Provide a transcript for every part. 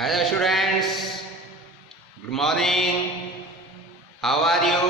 Hello students, good morning. How are you?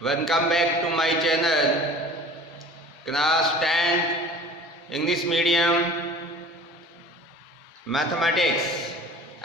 Welcome back to my channel, class 10th English medium mathematics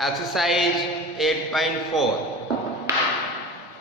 exercise 8.4.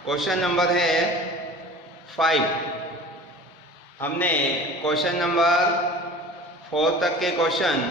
Question number है 5. हमने question number 4 तक के question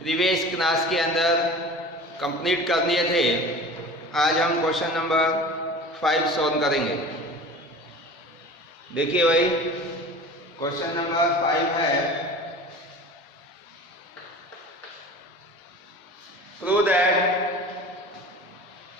previous class के अंदर complete कर लिए थे. आज हम क्वेश्चन नंबर 5 सॉल्व करेंगे. देखिए भाई, क्वेश्चन नंबर 5 है, prove that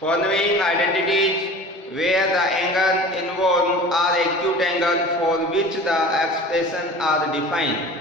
following identities where the angle involved are acute angle for which the expression are defined.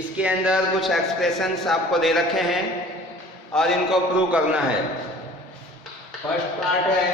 इसके अंदर कुछ एक्सप्रेशंस आपको दे रखे हैं और इनको प्रूव करना है. फर्स्ट पार्ट है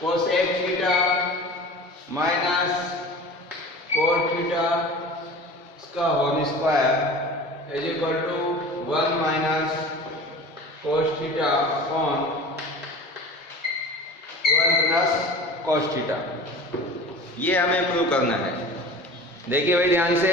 cosec theta minus cot theta इसका whole square is equal to 1 minus cos theta upon 1 plus cos theta. ये हमें प्रूव करना है. देखिए भाई ध्यान से,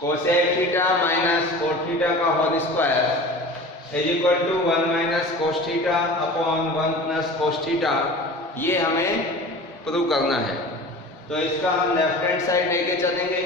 cosec theta minus cot theta का whole square is equal to 1 minus cos theta upon 1 plus cos theta. ये हमें प्रूव करना है. तो इसका हम लेफ्ट हैंड साइड लेके चलेंगे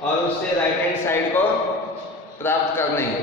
और उससे राइट हैंड साइड को प्राप्त कर लेंगे.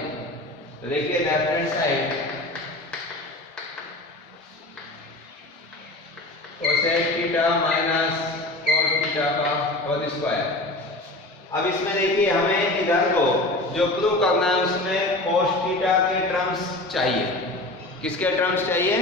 तो देखिए left hand side cosec theta minus cot theta का होल स्क्वायर. अब इसमें देखिए हमें इधर को जो प्रूव करना है उसमें कोस थीटा के टर्म्स चाहिए. किसके टर्म्स चाहिए?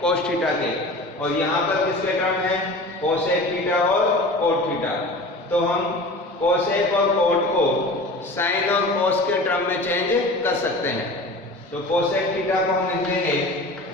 कोस थीटा के. और यहाँ पर किसके टर्म है? कोसेक थीटा और कोट थीटा. तो हम कोसेक और कोट को साइन और कोस के टर्म में चेंज कर सकते हैं. तो कोसेक थीटा को हम लिख देंगे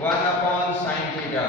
1 अपॉन साइन थीटा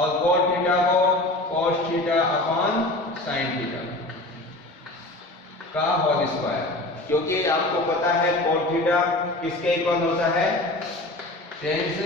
और कोट थीटा को कोस थीटा अपॉन साइन थीटा का होल स्क्वायर. क्योंकि आपको पता है कोट थीटा किसके इक्वल होता है? Hence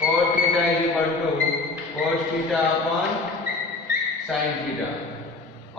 cot theta is equal to cos theta upon sine theta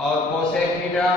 और कोसेक थीटा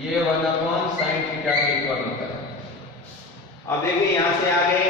ये 1 अपॉन साइन थीटा के इक्वल होता है. अब देखिए यहां से आगे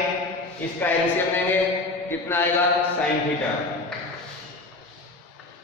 इसका एलसीएम लेंगे, कितना आएगा? Sine theta.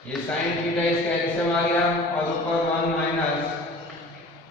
ये साइन थीटा इसका एलसीएम आ गया और ऊपर 1 माइनस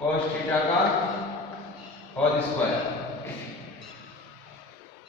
कोस थीटा का होल स्क्वायर.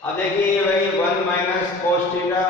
अब देखिए भाई 1 माइनस कोस थीटा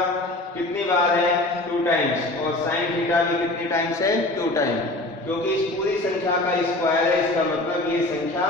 कितनी बार है? 2 टाइम्स. और साइन थीटा भी कितनी टाइम्स है? 2 टाइम. क्योंकि इस पूरी संख्या का स्क्वायर है, इसका मतलब ये संख्या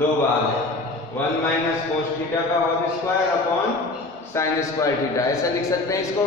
2 बार है. 1 माइनस कोस थीटा का whole square upon sine square theta. ऐसा लिख सकते हैं इसको.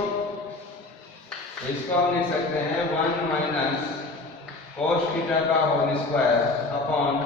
तो इसको हम लिख सकते हैं 1 माइनस कोस थीटा का whole square upon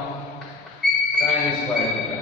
sine square theta.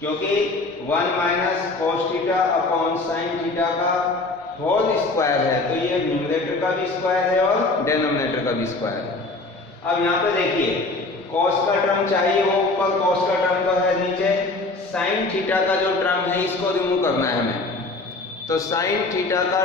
क्योंकि 1 minus cos theta upon sine theta का होल स्क्वायर है तो ये न्यूमरेटर का भी स्क्वायर है और डिनोमिनेटर का भी स्क्वायर है. अब यहाँ पे देखिए कोस का टर्म चाहिए, वो ऊपर कोस का टर्म तो है, नीचे साइन थीटा का जो टर्म है इसको रिमूव करना है हमें. तो साइन थीटा का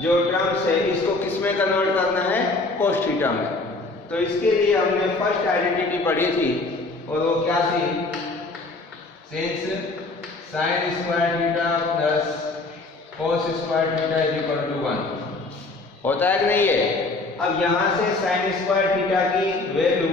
जो टर्म्स है इसको किस में कन्वर्ट करना है? कोस थीटा में. तो इसके लिए हमने फर्स्ट आइडेंटिटी पढ़ी थी और वो क्या थी? Since sine square theta plus cos square theta is equal to 1. होता है कि नहीं है? अब यहाँ से साइन स्क्वायर थीटा की वैल्यू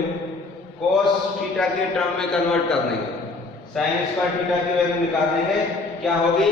कोस थीटा के टर्म में कन्वर्ट कर देंगे. साइन स्क्वायर थीटा की वैल्यू निकाल देंगे, क्या होगी?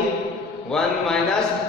1 माइनस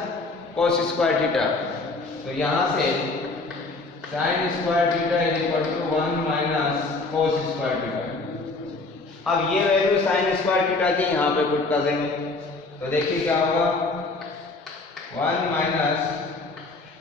कोस स्क्वायर थीटा. तो यहाँ से sine square theta is equal to 1 minus cos square theta. अब ये वैल्यू साइन स्क्वायर थीटा की यहाँ पे पुट कर देंगे. तो देखिए क्या होगा? 1 माइनस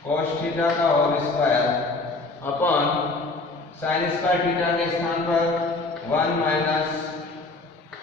कोस थीटा का whole square upon sine square theta के स्थान पर 1 माइनस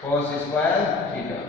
कोस स्क्वायर थीटा.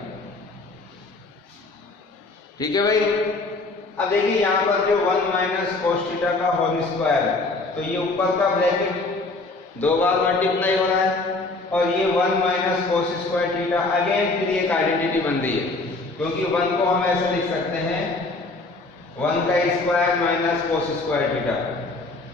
ठीक है भाई. अब देखिए यहाँ पर जो 1 माइनस कोस थीटा का होल स्क्वायर है तो ये ऊपर का ब्रैकेट दो बार मल्टीप्लाई हो रहा है, और ये 1 minus cos square theta again फिर एक आइडेंटिटी बन रही है, क्योंकि 1 को हम ऐसे लिख सकते हैं 1 का square minus cos square theta.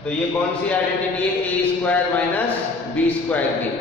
तो ये कौन सी आइडेंटिटी है? ए स्क्वायर माइनस बी स्क्वायर की,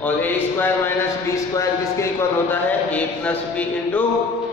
और ए स्क्वायर माइनस बी स्क्वायर किसके इक्वल होता है? ए प्लस बी इंटू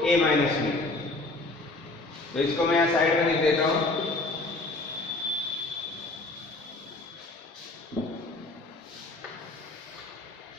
ए माइनस बी। तो इसको मैं यहाँ साइड में लिख देता हूँ।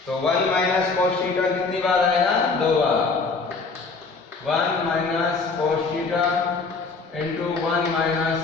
तो 1 माइनस कोस थीटा कितनी बार आएगा? 2 बार। 1 minus cos theta into 1 minus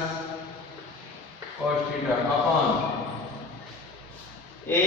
cos theta upon a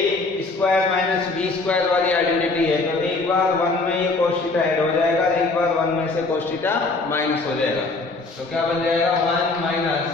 square minus b square वाली आइडेंटिटी है, तो एक बार 1 में ये कोस थीटा ऐड हो जाएगा, एक बार 1 में से कोस थीटा माइनस हो जाएगा। तो क्या बन जाएगा? 1 माइनस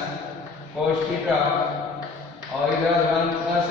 कोस थीटा और इधर 1 प्लस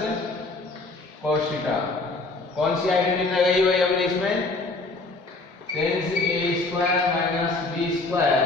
कोस थीटा। कौन सी आइडेंटिटी लगाई भाई हमने इसमें? सिंस ए स्क्वायर माइनस बी स्क्वायर,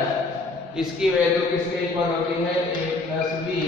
इसकी वैल्यू किसके इक्वल होती है? ए प्लस बी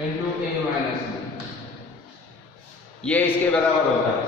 इंटू ए माइनस बी, ये इसके बराबर होता है।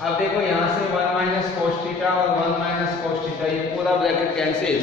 अब देखो यहाँ से 1 माइनस कोस थीटा और 1 माइनस कोस थीटा, ये पूरा ब्रैकेट कैंसिल,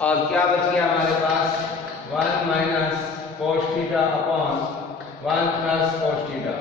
और क्या बच गया हमारे पास? 1 minus cos theta upon 1 plus cos theta.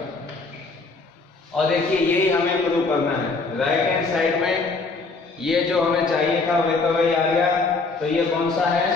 और देखिए यही हमें प्रूव करना है। राइट हैंड साइड में ये जो हमें चाहिए था वे तो वही आ गया, तो ये कौन सा है?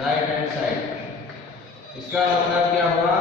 Right hand side. इसका मतलब क्या हुआ?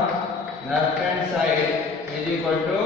Left hand side is equal to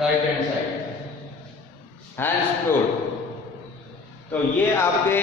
right hand side, hence proved. तो ये आपके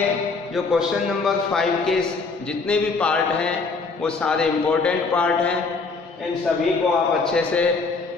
जो क्वेश्चन नंबर 5 के जितने भी पार्ट हैं वो सारे इंपॉर्टेंट पार्ट हैं। इन सभी को आप अच्छे से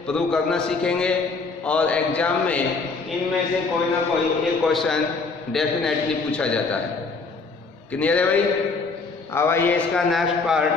प्रूव करना सीखेंगे, और एग्जाम में इनमें से कोई ना कोई एक क्वेश्चन डेफिनेटली पूछा जाता है। क्लियर है भाई? अब आइए इसका नेक्स्ट पार्ट।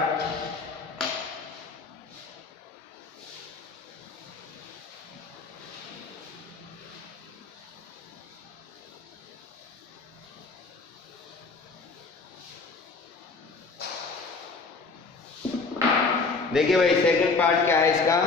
देखिए भाई सेकंड पार्ट क्या है इसका?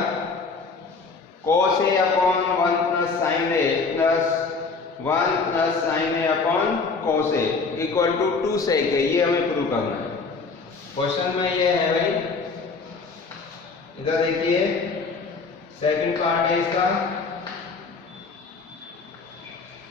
cos a upon 1 plus sine a plus 1 plus sine a upon cos a equal to 2 sec a, ये हमें प्रूव करना है। क्वेश्चन में ये है भाई, इधर देखिए सेकंड पार्ट है इसका,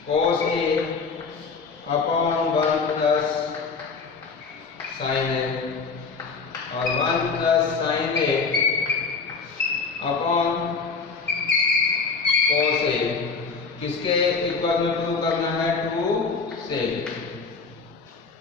cos a upon 1 plus sine a और 1 plus sine a upon cos a, किसके इक्वल में प्रूव करना है? 2 sec,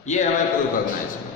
ये हमें प्रूव करना है इसमें।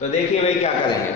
तो देखिए भाई क्या करेंगे।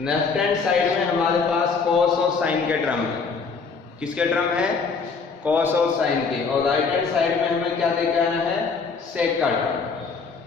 लेफ्ट हैंड साइड में हमारे पास cos और sin के टर्म है। किसके टर्म है? cos और sin के। और राइट हैंड साइड में हमें क्या लेके आना है? sec का टर्म।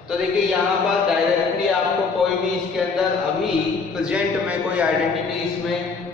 तो देखिए यहाँ पर डायरेक्टली आपको कोई भी इसके अंदर अभी प्रेजेंट में कोई आइडेंटिटी इसमें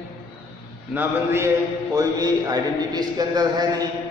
ना बन रही है, कोई भी आइडेंटिटी इसके अंदर है नहीं,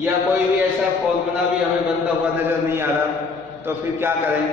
या कोई भी ऐसा फॉर्मूला भी हमें बनता हुआ नजर नहीं आ रहा। तो फिर क्या करें?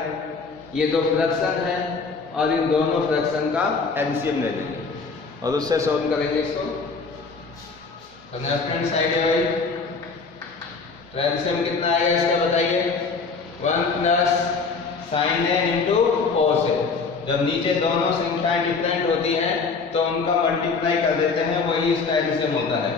ये दो फ्रैक्शन है और इन दोनों फ्रैक्शन का एलसीएम ले लेंगे और उससे सॉल्व करेंगे इसको। तो लेफ्ट हैंड साइड है भाई, तो एलसीएम कितना आएगा इसका बताइए? 1 प्लस साइन ए इंटू cos ए। जब नीचे दोनों संख्याएं डिफरेंट होती हैं तो उनका मल्टीप्लाई कर देते हैं, वही इसका एलसीएम होता है।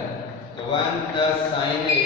तो 1 प्लस साइन ए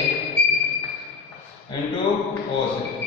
इंटू cos ए।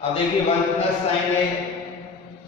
अब देखिए 1 प्लस साइन ए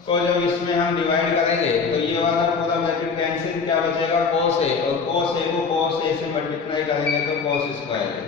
को जब इसमें हम डिवाइड करेंगे तो ये वाला पूरा ब्रैकेट कैंसिल, क्या बचेगा? cos ए, और cos ए को cos ए से मल्टीप्लाई करेंगे तो cos स्क्वायर है,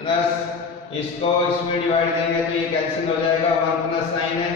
प्लस इसको इसमें डिवाइड देंगे तो ये कैंसिल हो जाएगा 1 प्लस साइन ए,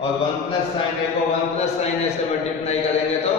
और 1 प्लस साइन ए को 1 प्लस साइन ए से मल्टीप्लाई करेंगे तो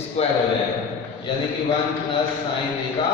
स्क्वायर हो जाएगा, यानी कि 1 प्लस साइन ए का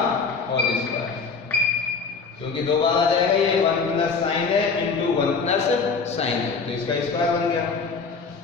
होल स्क्वायर, क्योंकि दो बार आ जाएगा ये 1 प्लस साइन ए इंटू 1 प्लस साइन ए, तो इसका स्क्वायर बन गया।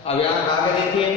अब यहाँ आगे देखिए,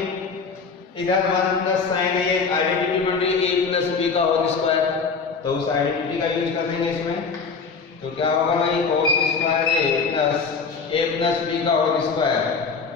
इधर 1 प्लस साइन ए एक आइडेंटिटी बन रही है a प्लस b का होल स्क्वायर, तो उस आइडेंटिटी का यूज कर देंगे इसमें। तो क्या होगा भाई? cos square a plus b का होल स्क्वायर,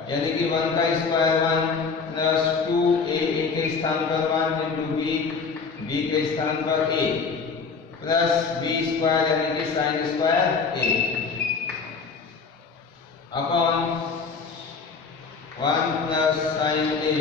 यानी कि 1 का स्क्वायर 1 प्लस 2a, a के स्थान पर 1 इंटू बी, बी के स्थान पर a प्लस बी स्क्वायर यानी कि sine square a upon 1 plus sine a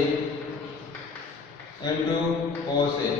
into cos a।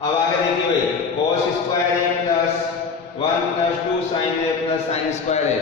अब आगे देखिए भाई, cos square a plus 1 plus 2 sine a plus sine square a,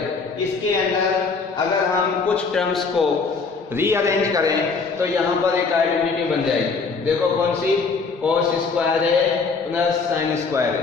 इसके अंदर अगर हम कुछ टर्म्स को रीअरेंज करें तो यहाँ पर एक आइडेंटिटी बन जाएगी। देखो कौन सी, cos square a plus sine square a,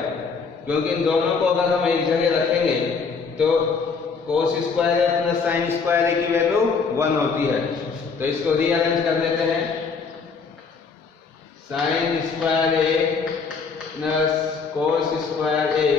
क्योंकि इन दोनों को अगर हम एक जगह रखेंगे तो cos square a plus sine square a की वैल्यू 1 होती है। तो इसको रीअरेंज कर देते हैं, sine square a plus cos square a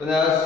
plus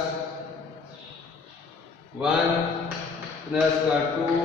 1 plus का 2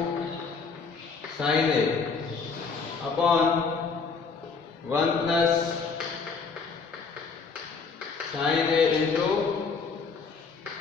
sine a upon 1 plus sine a into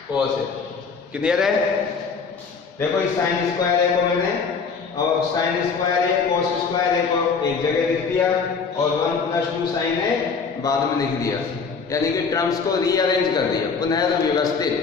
cos a। Clear है? देखो इस साइन स्क्वायर a को मैंने और sine square a cos square a को एक जगह लिख दिया और 1 प्लस 2 साइन a बाद में लिख दिया, यानी कि टर्म्स को रीअरेंज कर दिया, पुनः व्यवस्थित।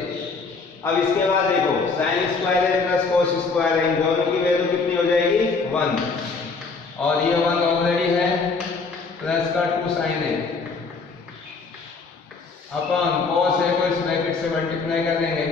अब इसके बाद देखो sign square a plus cos square a, इन दोनों की वैल्यू कितनी हो जाएगी 1, और ये 1 ऑलरेडी है, प्लस का 2 sine a upon cos a को इस ब्रैकेट से मल्टीप्लाई कर देंगे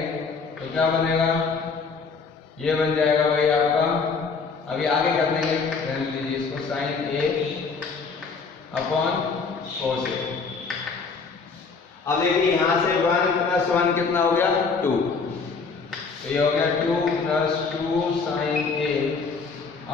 तो क्या बनेगा, ये बन जाएगा भाई आपका, अभी आगे कर देंगे, रहने दीजिए इसको, sine a upon cos a। अब देखिए यहाँ से 1 प्लस 1 कितना हो गया 2, तो ये हो गया 2 plus 2 sine a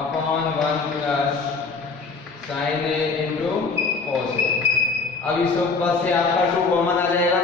upon 1 plus sine a into cos a। अब इस ऊपर से आपका 2 कॉमन आ जाएगा,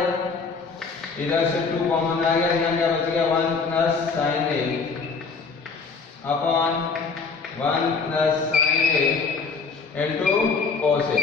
इधर से 2 कॉमन आ गया, यहाँ क्या बच गया 1 plus sine a upon 1 plus sine a into cos a,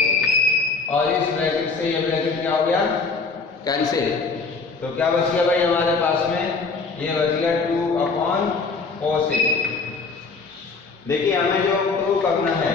और इस ब्रैकेट से ये ब्रैकेट क्या हो गया कैंसिल। तो क्या बच गया भाई हमारे पास में, ये बच गया 2 अपॉन cos a। देखिए हमें जो प्रूव करना है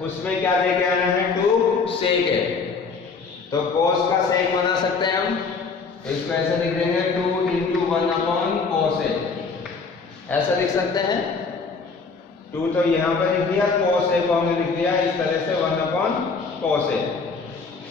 उसमें क्या लेके आना है, 2 सेक है, तो cos का सेक बना सकते हैं हम, तो इसको ऐसे लिख देंगे 2 इंटू 1 अपॉन cos a, ऐसा लिख सकते हैं। 2 तो यहाँ पर लिख दिया, cos a को हमने लिख दिया इस तरह से 1 अपॉन cos a,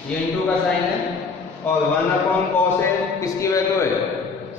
ये इंटू का साइन है, और 1 अपॉन cos a किसकी वैल्यू है,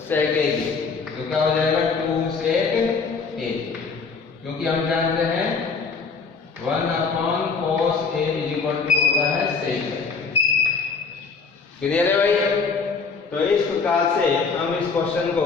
सेक a की, तो क्या हो जाएगा 2 सेक a, क्योंकि हम जानते हैं 1 upon cos a equal to होता है सेक a। क्लियर है भाई? तो इस प्रकार से हम इस क्वेश्चन को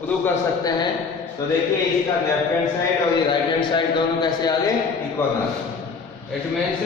प्रूव कर सकते हैं। तो देखिए इसका लेफ्ट हैंड साइड और ये राइट हैंड साइड दोनों कैसे आ गए, इक्वल आ गए। It means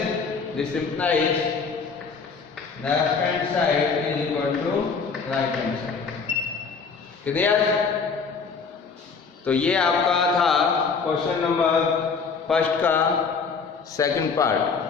this implies left hand side is equal to right hand side. Clear? तो ये आपका था क्वेश्चन नंबर फर्स्ट का सेकंड पार्ट।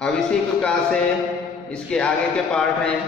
अब इसी प्रकार से इसके आगे के पार्ट हैं।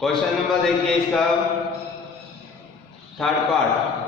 क्वेश्चन नंबर देखिए इसका third part.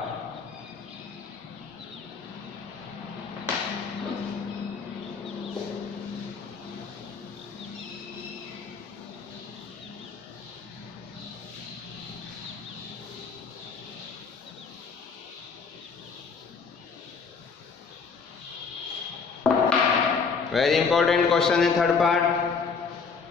Very important question है थर्ड पार्ट।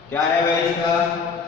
क्या है भाई इसका,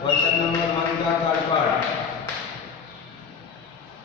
क्वेश्चन नंबर 1 का third part.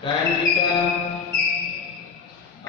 tan theta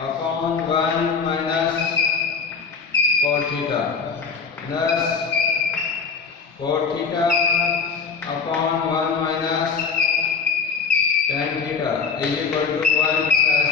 upon 1 minus cot theta plus cot theta upon 1 minus tan theta is equal to 1 plus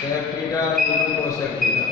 sec theta into cosec theta.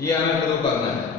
ये हमें prove करना है।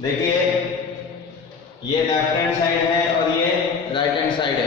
देखिए ये लेफ्ट हैंड साइड है और ये राइट हैंड साइड है,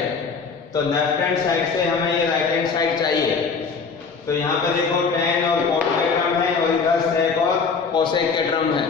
तो लेफ्ट हैंड साइड से हमें ये राइट हैंड साइड चाहिए। तो यहाँ पे देखो tan और cot के टर्म है और इधर sec और cosec के टर्म है।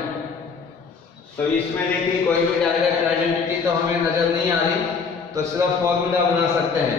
तो इसमें देखिए कोई भी डायरेक्ट आइडेंटिटी तो हमें नजर नहीं आ रही, तो सिर्फ फॉर्मूला बना सकते हैं।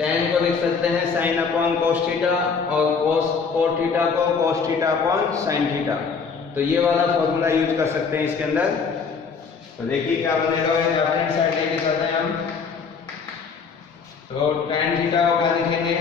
tan को लिख सकते हैं sin अपॉन cos थीटा और cot थीटा को cos theta upon sin theta. तो ये वाला फॉर्मूला यूज कर सकते हैं इसके अंदर। तो देखिए क्या बनेगा, लेफ्ट हैंड साइड लेके चलते हैं हम। तो tan थीटा को क्या लिखेंगे,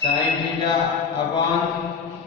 sin theta upon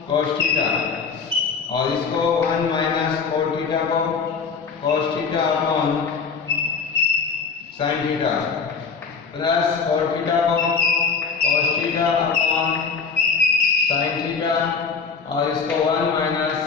cos theta और इसको 1 माइनस cot थीटा को cos theta upon sin theta plus cot theta को cos theta upon sin theta और इसको 1 minus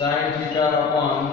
sin theta upon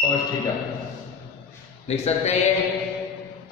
cos theta लिख सकते हैं ये।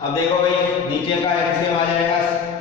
अब देखो भाई नीचे का एलसीएम आ जाएगा,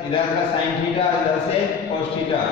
इधर का sin थीटा इधर से cos थीटा,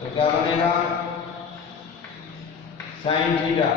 तो क्या बनेगा sin थीटा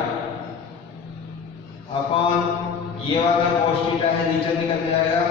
अपॉन ये वाला cos थीटा है नीचे निकल जाएगा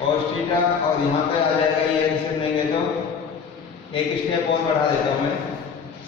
cos थीटा और यहाँ पे आ जाएगा ये एलसीएम लेंगे तो एक स्टेप और बढ़ा देता हूँ मैं,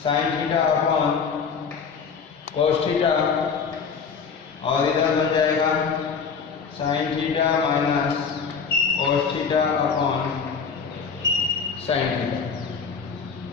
sin theta upon cos theta और इधर बन जाएगा sin theta minus cos theta upon sin theta.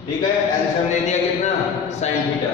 ठीक है, एलसीएम ले दिया कितना, sin थीटा।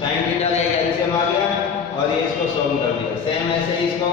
sin थीटा का एक एलसीएम आ गया और ये इसको सॉल्व कर दिया। सेम ऐसे ही इसको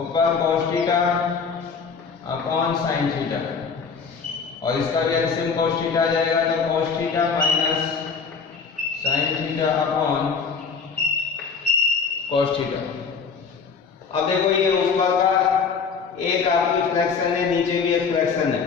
ऊपर cos theta upon sin theta और इसका भी एलसीएम cos थीटा आ जाएगा, तो cos theta minus sin theta upon cos theta. अब देखो ये ऊपर का एक आपकी फ्रैक्शन है, नीचे भी एक फ्रैक्शन है,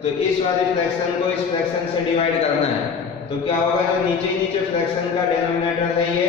तो इस वाले फ्रैक्शन को इस फ्रैक्शन से डिवाइड करना है। तो क्या होगा, जो नीचे ही नीचे फ्रैक्शन का डिनोमिनेटर है ये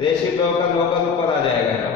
रेसिप्रोकल होकर ऊपर आ जाएगा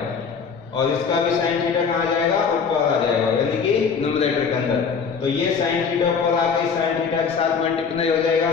और इसका भी sin थीटा कहाँ आ जाएगा, ऊपर आ जाएगा, यानी कि न्यूमरेटर के अंदर। तो ये sin थीटा ऊपर आके sin थीटा के साथ मल्टीप्लाई हो जाएगा,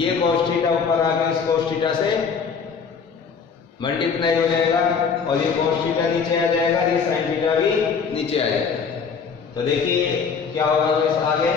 ये cos थीटा ऊपर आके इस cos थीटा से मल्टीप्लाई हो जाएगा और ये cos थीटा नीचे आ जाएगा, ये sin थीटा भी नीचे आ जाएगा। तो देखिए क्या होगा इस आगे,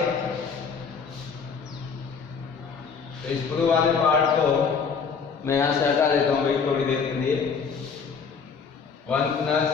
तो इस प्रूव वाले पार्ट को मैं यहाँ से हटा देता हूँ भाई थोड़ी देर के लिए। 1 प्लस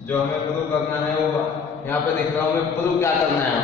जो हमें प्रूव करना है वो यहाँ पे दिख रहा हूँ मैं, प्रूव क्या करना है,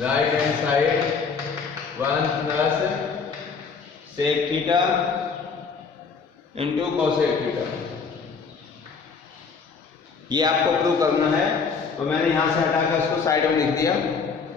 right hand side 1 plus sec theta into cosec theta, ये आपको प्रूव करना है। तो मैंने यहां से हटाकर इसको साइड में लिख दिया,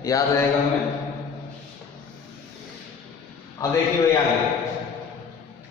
याद रहेगा हमें। अब देखिए वही आगे,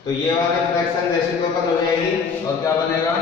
तो ये वाले फ्रैक्शन रेसिप्रोकल हो जाएगी और क्या बनेगा,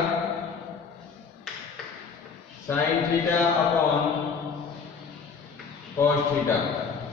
sin theta upon cos theta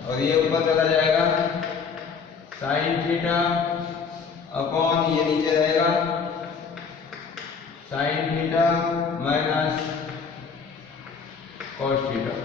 और ये ऊपर चला जाएगा sin थीटा अपॉन ये नीचे रहेगा sin theta minus cos theta,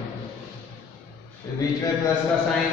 फिर बीच में प्लस का साइन,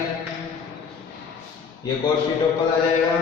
ये cos थीटा ऊपर आ जाएगा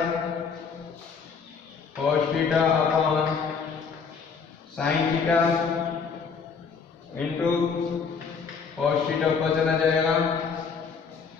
cos theta upon sin theta into cos theta ऊपर चला जाएगा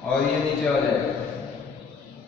और ये नीचे आ जाएगा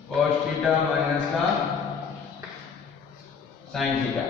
cos थीटा माइनस का sin थीटा।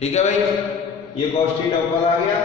ठीक है भाई, ये cos थीटा ऊपर आ गया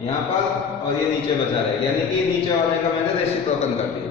यहाँ पर और ये नीचे बचा रहेगा, यानी कि नीचे वाले का मैंने रेसिप्रोकल कर दिया।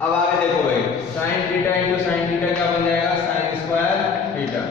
अब आगे देखो भाई, sin theta into sin theta क्या बन जाएगा, sin स्क्वायर थीटा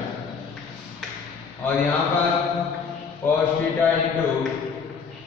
और यहाँ पर cos theta into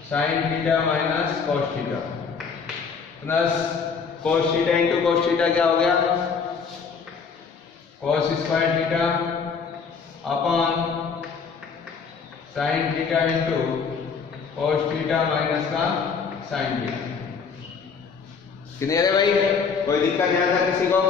sin theta minus cos theta plus cos theta into cos theta क्या हो गया, cos square theta upon sin theta into cos theta minus का sin थीटा। क्लियर है भाई, कोई दिक्कत नहीं आता किसी को।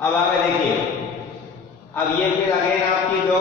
अब आगे देखिए, अब ये फिर अगेन आपकी दो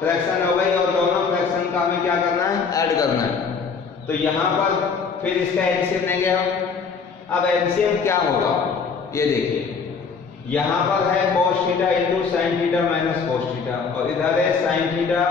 फ्रैक्शन हो गई और दोनों फ्रैक्शन का हमें क्या करना है, ऐड करना है। तो यहाँ पर फिर इसका एलसीएम लेंगे हम। अब एलसीएम क्या होगा ये देखिए, यहाँ पर है cos theta into sine theta minus cos theta और इधर है sin theta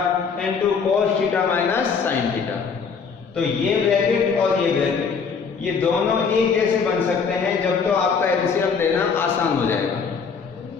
into cos theta minus sin theta. तो ये ब्रैकेट और ये ब्रैकेट ये दोनों एक जैसे बन सकते हैं जब तो आपका एलसीएम लेना आसान हो जाएगा।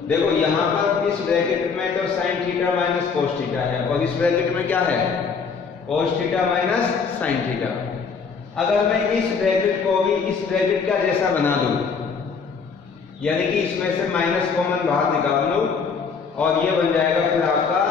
देखो यहाँ पर इस ब्रैकेट में तो sign theta minus cos theta है और इस ब्रैकेट में क्या है, cos theta minus sine theta. अगर मैं इस ब्रैकेट को भी इस ब्रैकेट का जैसा बना दूं, यानी कि इसमें से माइनस कॉमन बाहर निकाल लो और ये बन जाएगा फिर आपका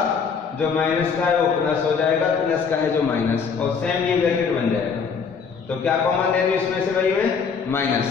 जो माइनस का है वो प्लस हो जाएगा, प्लस का है जो माइनस, और सेम ये ब्रैकेट बन जाएगा। तो क्या कॉमन ले लो इसमें से भाई में माइनस।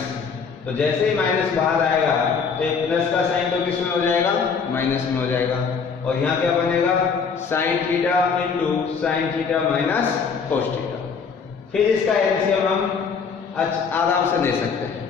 तो जैसे ही माइनस बाहर आएगा तो एक प्लस का साइन तो किस में हो जाएगा, माइनस में हो जाएगा। और यहाँ क्या बनेगा, sign theta into sine theta minus cos theta. फिर इसका एलसीएम हम आराम से ले सकते हैं।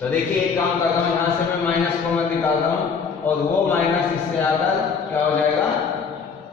तो देखिए एक काम करता हूँ, यहाँ से मैं माइनस कॉमन निकालता हूँ और वो माइनस इससे आकर क्या हो जाएगा,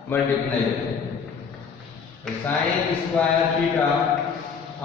मल्टीप्लाई हो जाएगा। तो sign square theta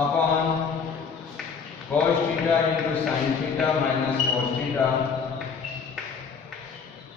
upon cos theta into sine theta minus cos theta.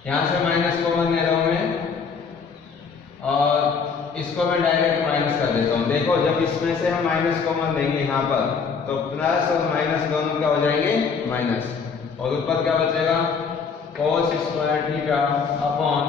यहां से माइनस कॉमन ले रहा हूं मैं और इसको मैं डायरेक्ट माइनस कर देता हूं। देखो जब इसमें से हम माइनस कॉमन लेंगे यहाँ पर तो प्लस और माइनस दोनों क्या हो जाएंगे, माइनस, और ऊपर क्या बचेगा, cos square theta upon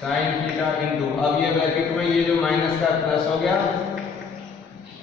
sine theta into, अब ये ब्रैकेट में ये जो माइनस का प्लस हो गया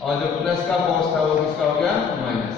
और जो प्लस का cos था वो किसका हो गया, माइनस।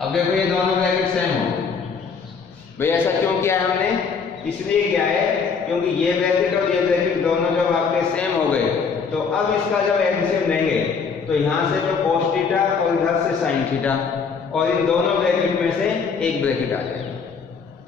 अब देखो ये दोनों ब्रैकेट सेम हो, भाई ऐसा क्यों किया है हमने, इसलिए किया है क्योंकि ये ब्रैकेट और ये ब्रैकेट दोनों जब आपके सेम हो गए तो अब इसका जब एलसीएम लेंगे तो यहाँ से जो cos थीटा और इधर से साइन थीटा और इन दोनों ब्रैकेट में से एक ब्रैकेट आ जाएगा।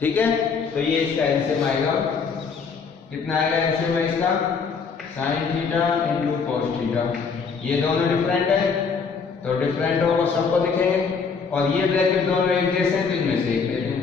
ठीक है, तो ये इसका एलसीएम आएगा, कितना आएगा एलसीएम में इसका, sign theta into cos theta. ये दोनों डिफरेंट है तो डिफरेंट होगा सबको दिखेंगे और ये ब्रैकेट दोनों एक जैसे हैं तो इनमें से एक ले लेंगे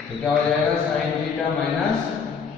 तो क्या हो जाएगा, sign theta minus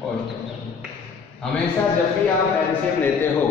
cos theta. हमेशा जब भी आप एलसीएम लेते हो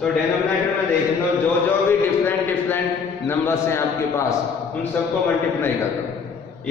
तो डिनोमिनेटर में देख लो जो जो भी डिफरेंट नंबर्स हैं आपके पास उन सबको मल्टीप्लाई कर दो,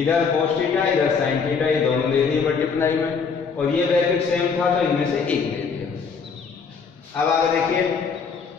इधर cos थीटा इधर साइन थीटा, ये दोनों ले लिए मल्टीप्लाई में और ये ब्रैकेट सेम था तो इनमें से एक ले लिया। अब आगे देखिए,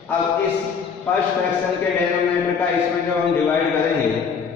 अब इस फर्स्ट फ्रैक्शन के डिनोमिनेटर का इसमें जब हम डिवाइड करेंगे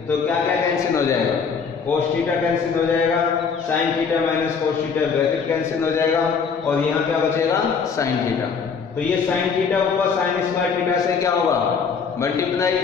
तो क्या क्या कैंसिल हो जाएगा, cos थीटा कैंसिल हो जाएगा, sign theta minus cos theta bracket cancel हो जाएगा और यहाँ क्या बचेगा, साइन थीटा। तो ये साइन थीटा ऊपर साइन स्क्वायर थीटा से क्या होगा, मल्टीप्लाई,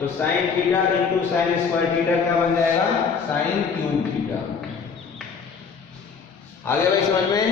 तो sign theta into sine square theta क्या बन जाएगा, साइन क्यूब थीटा। आगे भाई समझ में,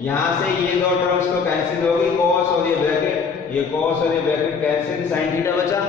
यहाँ से ये दो टर्म्स तो कैंसिल होगी, cos और ये ब्रैकेट, ये cos और ये ब्रैकेट कैंसिल, साइन थीटा बचा,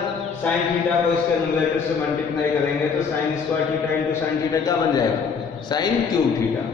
साइन थीटा को इसके न्यूमरेटर से मल्टीप्लाई करेंगे तो sign square theta into sine theta क्या बन जाएगा, साइन क्यूब थीटा।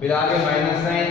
फिर आगे माइनस साइन,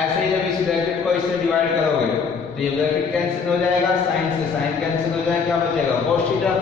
ऐसे ही जब इस ब्रैकेट को इससे डिवाइड करोगे तो ये ब्रैकेट कैंसिल हो जाएगा, साइन से साइन कैंसिल हो जाएगा, क्या बचेगा, cos थीटा,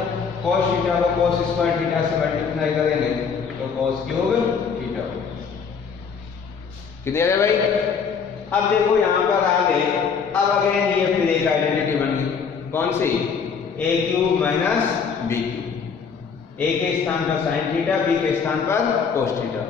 cos थीटा को cos स्क्वायर थीटा से मल्टीप्लाई करेंगे तो cos क्यूब थीटा। क्लियर है भाई। अब देखो यहाँ पर आगे, अब अगेन ये फिर एक आइडेंटिटी बन गई, कौन सी, a cube minus b cube, a के स्थान पर साइन थीटा, b के स्थान पर cos थीटा।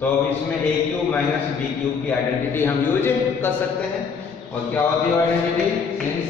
तो इसमें a cube minus b cube की आइडेंटिटी हम यूज कर सकते हैं। और क्या होती है identity, since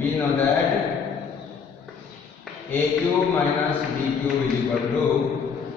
we know that a cube minus b cube is equal to,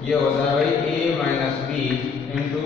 ये होता है भाई a minus b into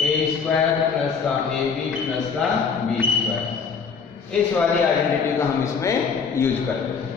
a square plus का ab प्लस का b स्क्वायर। इस वाली आइडेंटिटी का हम इसमें यूज करते हैं।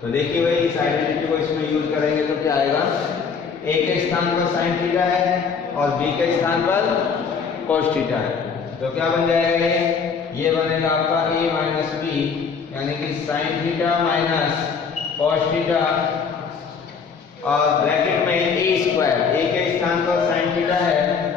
तो देखिए भाई इस आइडेंटिटी को इसमें यूज करेंगे तो क्या आएगा, a के स्थान पर साइन थीटा है और b के स्थान पर cos थीटा है तो क्या बन जाएगा, ये बनेगा आपका a माइनस b, यानी कि sign theta minus cos theta और ब्रैकेट में a स्क्वायर, a के स्थान पर साइन थीटा है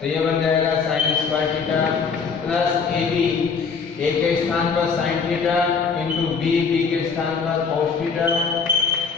तो ये बन जाएगा sign square theta plus ab, a के स्थान पर साइन थीटा इंटू b के स्थान पर cos theta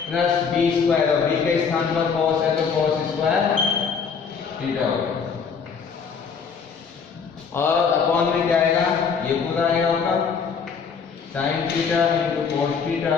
plus b square, और b के स्थान पर cos है तो cos स्क्वायर थीटा होगा और अपॉन में क्या आएगा, ये पूरा आएगा आपका sine theta into cos theta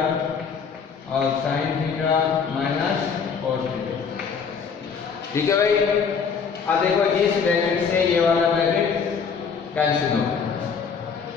और sine theta minus cos theta. ठीक है भाई। अब देखो इस ब्रैकेट से ये वाला ब्रैकेट कैंसिल हो,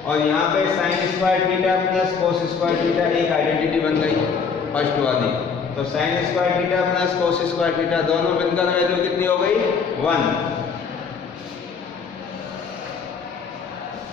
और यहाँ पे sign square theta plus cos square theta एक आइडेंटिटी बन गई फर्स्ट वाली। तो sign square theta plus cos square theta दोनों मिलकर वैल्यू कितनी हो गई 1।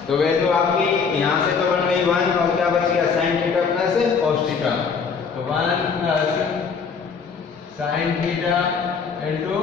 तो वैल्यू आपकी यहाँ से तो बन गई 1 और क्या बच गया sine theta plus cos theta. तो 1 plus sign theta into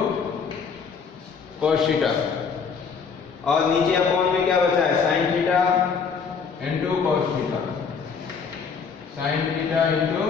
cos theta और नीचे अपॉन में क्या बचा है sign theta into cos theta, sign theta into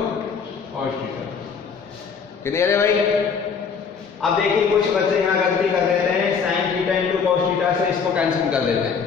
cos theta. Clear है भाई? अब देखिए कुछ बच्चे यहाँ गलती कर देते हैं, sign theta into cos theta से इसको कैंसिल कर देते हैं,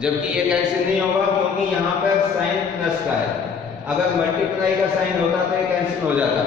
जबकि ये कैंसिल नहीं होगा क्योंकि यहाँ पर साइन प्लस का है। अगर मल्टीप्लाई का साइन होता तो ये कैंसिल हो जाता।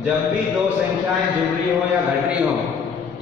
जब भी दो संख्याएं जुड़ रही हो या घट रही हो,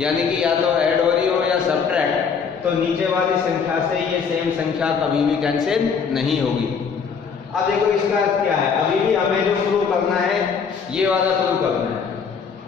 यानी कि या तो ऐड हो रही हो या सब्ट्रैक्ट, तो नीचे वाली संख्या से ये सेम संख्या कभी भी कैंसिल नहीं होगी। अब देखो इसका अर्थ क्या है, अभी भी हमें जो प्रूव करना है ये वाला प्रूव करना है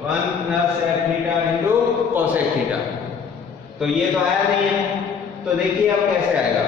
1 plus sec theta into cosec theta. तो ये तो आया नहीं है, तो देखिए अब कैसे आएगा।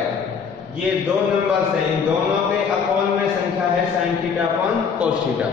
ये दो नंबर से इन दोनों के अपॉन में संख्या है sine theta upon cos theta.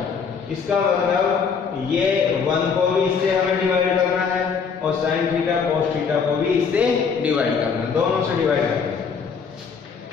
इसका मतलब ये 1 को भी इससे हमें डिवाइड करना है और साइन थीटा कोस थीटा को भी इससे डिवाइड करना है, दोनों से डिवाइड करना है।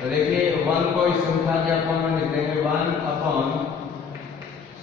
तो देखिए 1 को इस संख्या के अपॉन में लिख देंगे 1 upon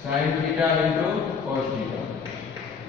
sine theta into cos theta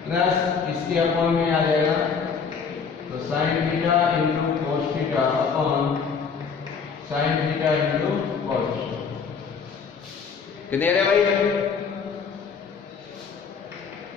plus इसके अपॉन में आ जाएगा तो sign theta into cos theta upon sine theta into cos theta. Clear है भाई?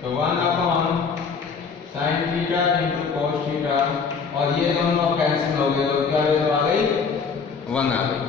तो 1 upon sine theta into cos theta और ये दोनों कैंसिल हो गए और क्या वैल्यू आ गई 1 आ गई।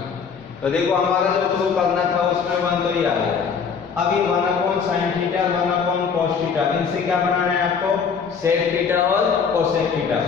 तो देखो हमारा जो प्रूव करना था उसमें 1 तो ही आ गया। अब ये 1 upon sine theta 1 upon cos theta, इनसे क्या बनाना है आपको सेक थीटा और कोसेक थीटा।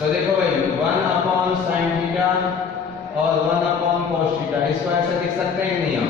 तो देखो भाई 1 अपॉन साइन थीटा और 1 अपॉन कोस थीटा, इसको ऐसे लिख सकते हैं नहीं हम,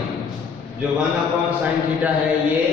जो 1 अपॉन साइन थीटा है ये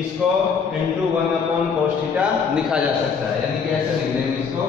इसको इंटू 1 अपॉन कोस थीटा लिखा जा सकता है, यानी कि ऐसे लिख देंगे इसको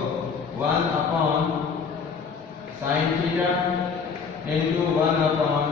1 upon sine theta into 1 upon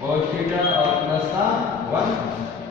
cos theta और प्लस का 1।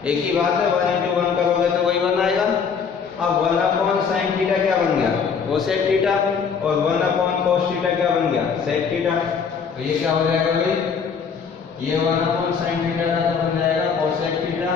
एक ही बात है, 1 इंटू 1 करोगे तो वही 1 आएगा। अब 1 अपॉन साइन थीटा क्या बन गया कोसेक थीटा और 1 अपॉन कोस थीटा क्या बन गया सेक थीटा। तो ये क्या हो जाएगा भाई, ये 1 अपॉन साइन थीटा का तो बन जाएगा कोसेक थीटा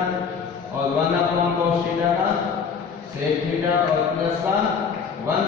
और 1 अपॉन कोस थीटा का सेक थीटा और प्लस का 1।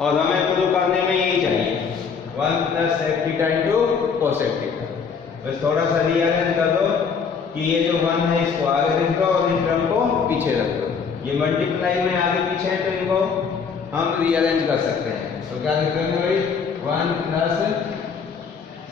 और हमें प्रूव करने में यही चाहिए 1 plus sec theta into cosec theta. बस थोड़ा सा रीअरेंज कर दो कि ये जो 1 है इसको आगे रख दो और इन टर्म को पीछे रख दो। ये मल्टीप्लाई में आगे पीछे है तो इनको हम रीअरेंज कर सकते हैं। तो क्या लिख देंगे भाई 1 plus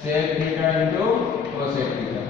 sec theta into cosec theta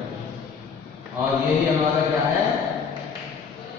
और यही हमारा क्या है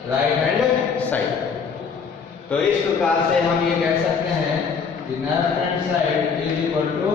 राइट हैंड साइड। तो इस प्रकार से हम ये कह सकते हैं कि left hand side is equal to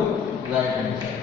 right hand side.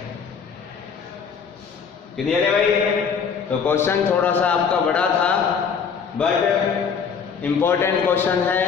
Clear है भाई? तो क्वेश्चन थोड़ा सा आपका बड़ा था बट इम्पोर्टेंट क्वेश्चन है,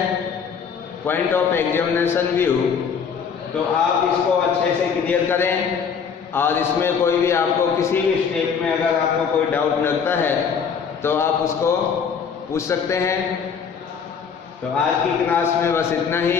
पॉइंट ऑफ एग्जामिनेशन व्यू। तो आप इसको अच्छे से क्लियर करें और इसमें कोई भी आपको किसी भी स्टेप में अगर आपको कोई डाउट लगता है तो आप उसको पूछ सकते हैं। तो आज की क्लास में बस इतना ही।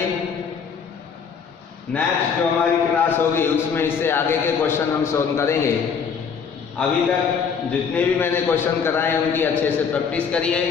नेक्स्ट जो हमारी क्लास होगी उसमें इससे आगे के क्वेश्चन हम सॉल्व करेंगे। अभी तक जितने भी मैंने क्वेश्चन कराए उनकी अच्छे से प्रैक्टिस करिए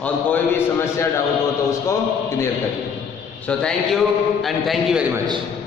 और कोई भी समस्या डाउट हो तो उसको क्लियर करिए। So thank you and thank you very much.